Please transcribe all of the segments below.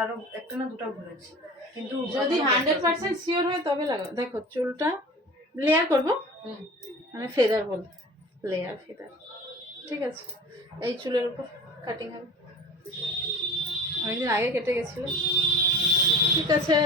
কারো একটা না দুটো ঘুরেছে, কিন্তু যদি 100% শিওর হয় তবে লাগাও। দেখো চুলটা লেয়ার করব, মানে ফেদার বল, লেয়ার ফেদার, ঠিক আছে। এই চুলের উপর কাটিং হবে, অনেকদিন আগে কেটে গেছিল, ঠিক আছে।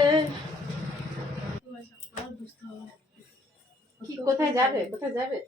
কি কোথায় যাবে, কোথায় যাবে?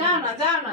যাও না, যাও না,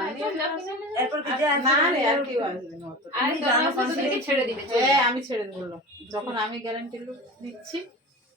এরপর কি যে না রে, আর কেউ আসবে না অত। ছেড়ে দিবে। হ্যাঁ আমি ছেড়ে বললাম, যখন আমি গ্যারান্টি দিচ্ছি,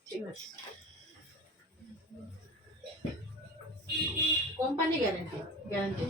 ঠিক আছে। Company guarantee, guarantee.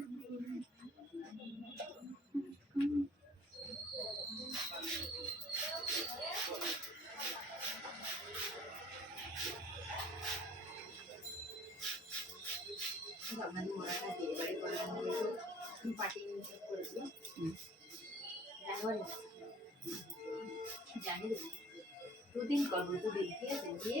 দুদিন করবো, দুদিন ঠিক আছে, দিয়ে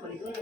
করে দেবো।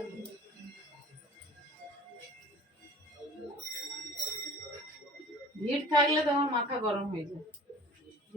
ভিড় থাকলে তোমার মাথা গরম হয়ে যায়।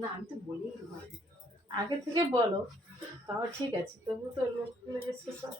না আমি তো বলি আগে থেকে বলো, তাও ঠিক আছে। তবু তো লোকগুলো এসে সব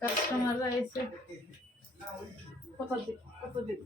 কাস্টমাররা এসে কত দিন কত দিন,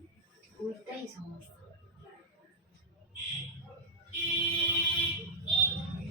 ওইটাই সমস্যা।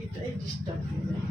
এটাই ডিস্টার্ব হয়ে যায়।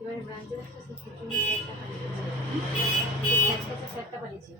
এবারে ব্রাঞ্চের একটা সেটটা বানিয়েছি,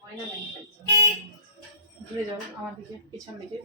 ময়না বানিয়ে ঘুরে যাও আমার দিকে, পিছন দিকে।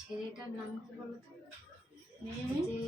ছেলেটার নাম কি বলতো, যে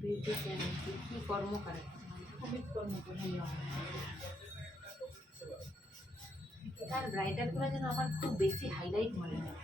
বিউটি চ্যানেল কি কর্মকার, অমিত কর্মকার। তার ব্রাইডাল গুলো যেন আমার খুব বেশি হাইলাইট মনে হয়।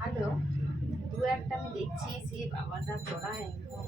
হ্যালো, দু একটা আমি দেখছি, সে বাবাটা তোরা একদম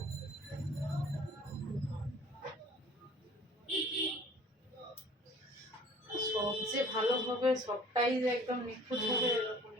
সব যে ভালো হবে, সবটাই যে একদম নিখুঁত হবে এরকম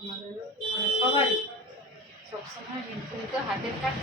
আমাদের মানে সবারই সবসময় নিখুঁত। তুমি তো হাতের কাজ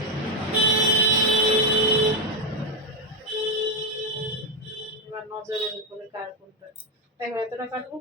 এবার নজরের উপরে কার কোনটা। দেখো এতটা কাটবো,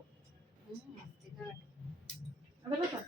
এতটা তো।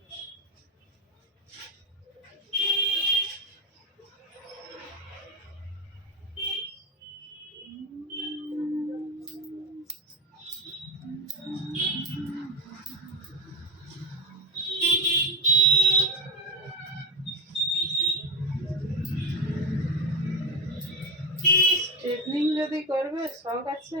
স্ট্রেটনিং যদি করবে, শখ আছে,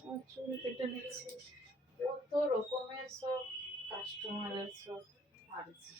আমার চুল কেটে নিচ্ছে, কত রকমের সব কাস্টমারের সব আছে।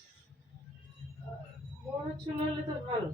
বড় চুল হলে তো ভালো।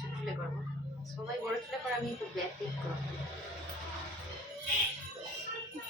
চুলে করবো, সবাই বড় চুলে করে, আমি একটু ব্যাক করবো।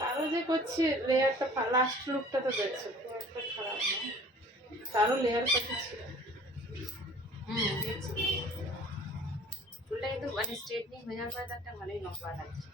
তারও যে করছি লেয়ারটা, লাস্ট লুকটা তো দেখছো, খুব একটা খারাপ না। তারও লেয়ার কত ছিল। চুলটা কিন্তু মানে স্ট্রেটনিং হয়ে যাওয়ার পরে তো একটা ভালোই লম্বা লাগছে।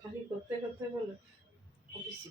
খালি করতে করতে বলো অফিসে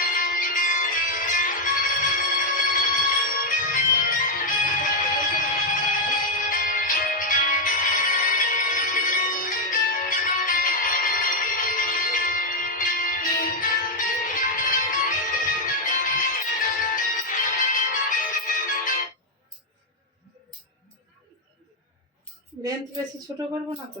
লেন্থ বেশি ছোট করবো না তো।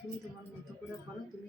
তুমি তোমার মতো করে করো, তুমি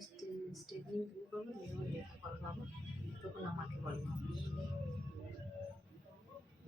স্টেপনিং তুমি করবে, তুমি তোমার যেটা করো বাবা, তখন আমাকে বলবো।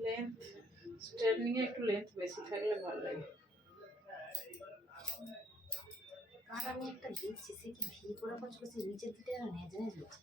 লেন্থ স্ট্রেটনিং এ একটু লেন্থ বেশি থাকলে ভালো লাগে। আর আমি একটা দেখছি, সে কি ভি করে করছে, নিচের দিকে না নেজে নেজে হচ্ছে।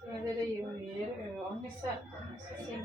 তোমাদের এই অন্বেষা সেম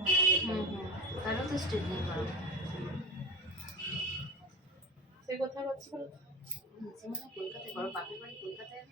তারও তো স্ট্রেটনিং করো। সে কোথায় করছে বলো? সে মনে হয় কলকাতায় করো, বাপের বাড়ি কলকাতায়।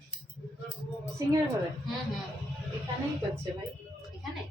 সিঙ্গার করে হুম হুম। এখানেই করছে ভাই। এখানে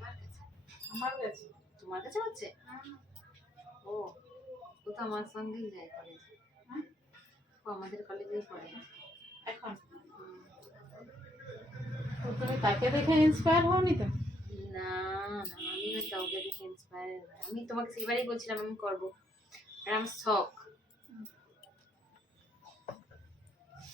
কার কাছে? আমার কাছে। তোমার কাছে হচ্ছে? ও, ও তো আমার সঙ্গেই যায় কলেজে। ও আমাদের কলেজেই পড়ে এখন তো তুমি তাকে দেখে ইন্সপায়ার হওনি তো? না না, আমি ওই কাউকে দেখে ইন্সপায়ার, আমি তোমাকে সেবারই বলছিলাম আমি করবো, আর আমার শখ।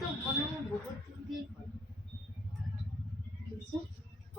তো মনে হয় বহুত দিন দিয়েই করে,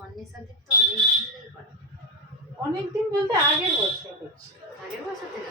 অন্যের সাথে তো অনেক দিন দিয়েই করে। অনেকদিন বলতে আগের বছর করছে। আগের বছর থেকে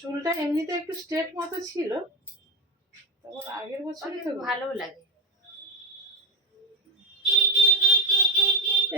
চুলটা এমনিতে একটু স্ট্রেট মতো ছিল, তখন আগের বছরই তো। ভালো লাগে।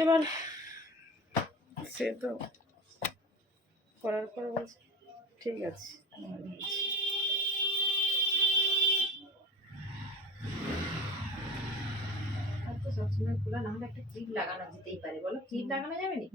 এবার সে তো করার পরে বলছে ঠিক আছে। আর তো সবসময় খোলা না হলে একটা ক্লিপ লাগানো যেতেই পারে, বলো ক্লিপ লাগানো যাবে না?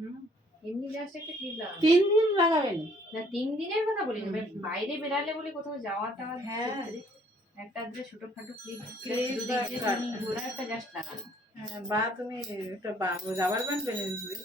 এমনি জাস্ট একটা ক্লিপ লাগানো। 3 দিন লাগাবেন না 3 দিনের কথা বলি না, বাইরে বেরালে বলে কোথাও যাওয়া টাওয়া, হ্যাঁ একটা আধটা ছোটখাটো ক্লিপ ক্লিপ ঘোরা একটা জাস্ট লাগানো। বা তুমি একটা রাবার ব্যান্ড বেঁধে দিবে।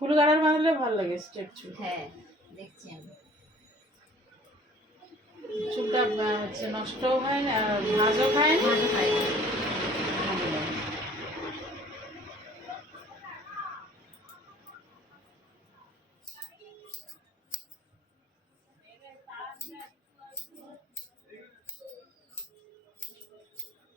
ফুলগাড়ার বাঁধলে ভালো লাগে স্ট্রেট চুল। হ্যাঁ দেখছি আমি। চুলটা হচ্ছে নষ্টও হয় না আর ভাঁজও খায় না। ভালো হয়।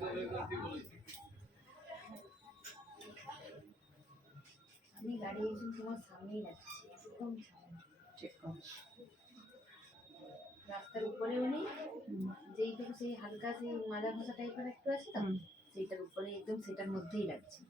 ভালো লাগে। আমি গাড়ি একদম তোমার সামনেই যাচ্ছি, একদম সামনে, ঠিক আছে। রাস্তার উপরেও নেই, যেইটুকু সেই হালকা সেই মাজা ঘষা টাইপের একটু আছে তো, সেইটার উপরে একদম সেটার মধ্যেই রাখছি।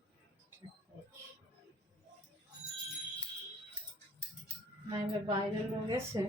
না এবার বাইরের লোক এসে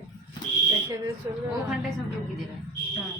দেখে দিয়ে চলবে না। ওখানটায় সব ঢুকিয়ে দেবে। হ্যাঁ।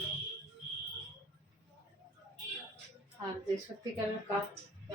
আর যে সত্যিকারের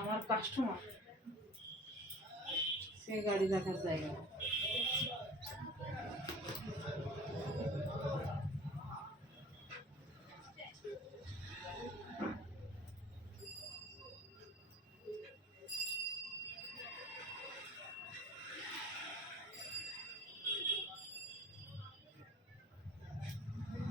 আমার কাস্টমার, সে গাড়ি রাখার জায়গা না।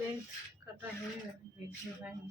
লেন্থ কাটা হয়ে ভিডিও হয়নি।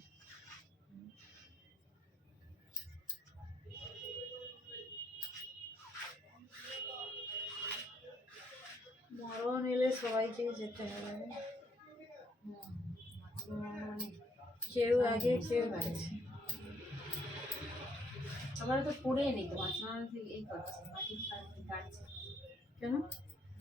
সবাইকে যেতে হবে, মানে কেউ আগে কেউ গেছে। আমার তো পড়ে নেই তো মাঝে এই করছে মাটির কাটছে কেন?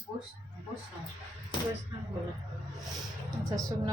বস বস না বৈষ্ণব বলে। আচ্ছা শুকনো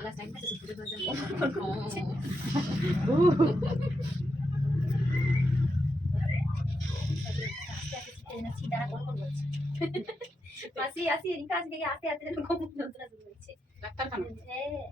ক্লাস টাইম আছে ঘুরে ঘুরে আসি আসি রিকা আজকে আস্তে আস্তে এরকম যন্ত্রণা শুরু হচ্ছে। ডাক্তার খানা হ্যাঁ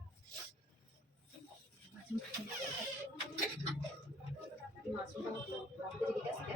মাশরুমটা মতো আমাদের দিকে আসছে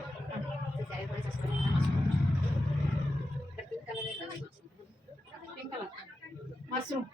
যে জায়গা করে চাষ করে পিঙ্ক কালারের pink colour mushroom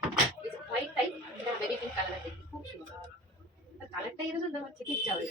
white type baby pink কালারের দেখতে খুব সুন্দর কালারটা এরকম আমার খেতে ইচ্ছা হবে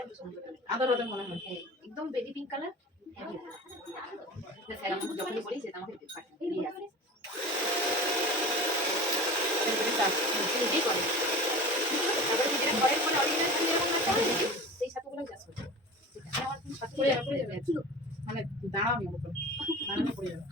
এত সুন্দর আদর ওদের মনে হয়। হ্যাঁ একদম বেবি পিঙ্ক কালার স্যার আমাকে যখনই বলি সেটা আমাকে পাঠিয়ে দিয়ে আসে নিজেই করে তারপরে নিজেরা ঘরের পরে অরিজিনাল এরকম একটা হয় সেই সাথেগুলো চাষ করছে আমার তুমি সাথে পড়ে যাবে, পড়ে যাবে। মানে দাঁড়াও নি উপর দাঁড়ানো পড়ে যাবে।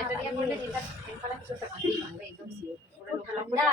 এটা নিয়ে পড়লে যেটা টেম্পারা কিছু একটা কাঁদতেই পারবে একদম সিওর ওরা লোকাল আমরা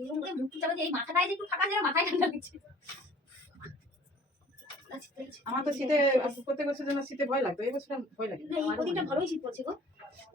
এরকম মুখ চাপা যে এই মাথাটায় যে একটু ফাঁকা যায় মাথায় ঠান্ডা লাগছে। আমার তো শীতে প্রত্যেক বছর যেন শীতে ভয় লাগতো, এই বছর আর ভয় লাগে না। এই প্রতিটা ভালোই শীত পড়ছে গো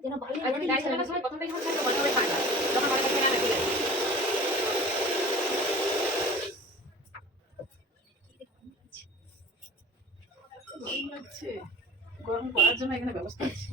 যেন ভালোই আর গাড়ি চালানোর সময় প্রথমটাই যখন থাকে বলতে ঠান্ডা যখন ভালো থাকে না ঠিক আছে গরম লাগছে, গরম করার জন্য এখানে ব্যবস্থা আছে।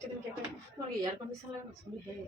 সেদিন কি একটা তোমার এয়ার কন্ডিশন লাগানো শুনলি হ্যাঁ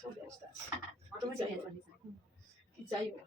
চলে আসতে আছে অটোমেটিক এয়ার কন্ডিশন কি চাইবো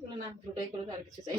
বলে না দুটাই করে দাও, আর কিছু চাই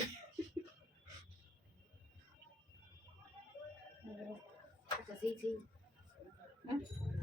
আচ্ছা সেই সেই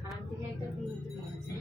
খান থেকে একটা আছে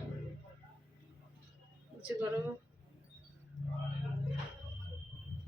কিছু করো।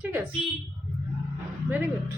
ঠিক আছে, ভেরি গুড।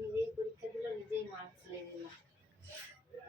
নিজেই পরীক্ষা দিল নিজেই মার্কস লেগে দিল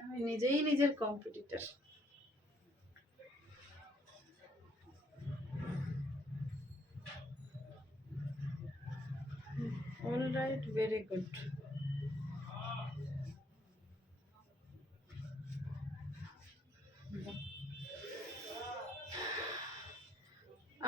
আমি নিজেই নিজের competitor. All right, very good.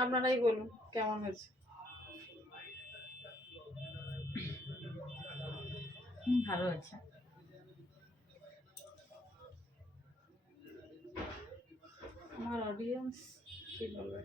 আপনারাই বলুন কেমন হয়েছে। ভালো আছে আমার অডিয়েন্স কি বলবে।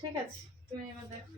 ঠিক আছে, তুমি এবার দেখো।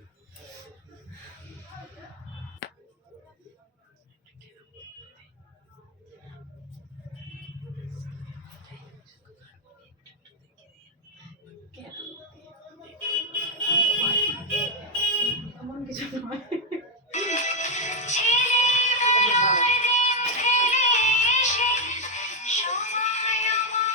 এমন কিছু নয়।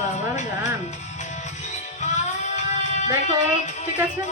বাবার গান দেখো, ঠিক আছে।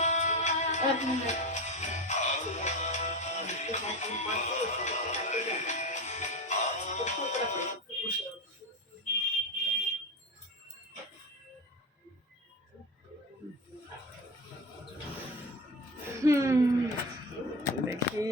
দেখি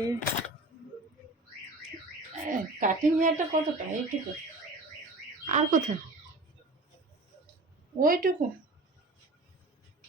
কাটিং হেয়ারটা কতটা? এইটুকু? আর কোথায়? ওইটুকু?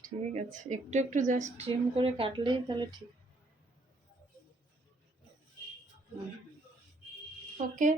ঠিক আছে, একটু একটু জাস্ট ট্রিম করে কাটলেই তাহলে ঠিক। ওকে।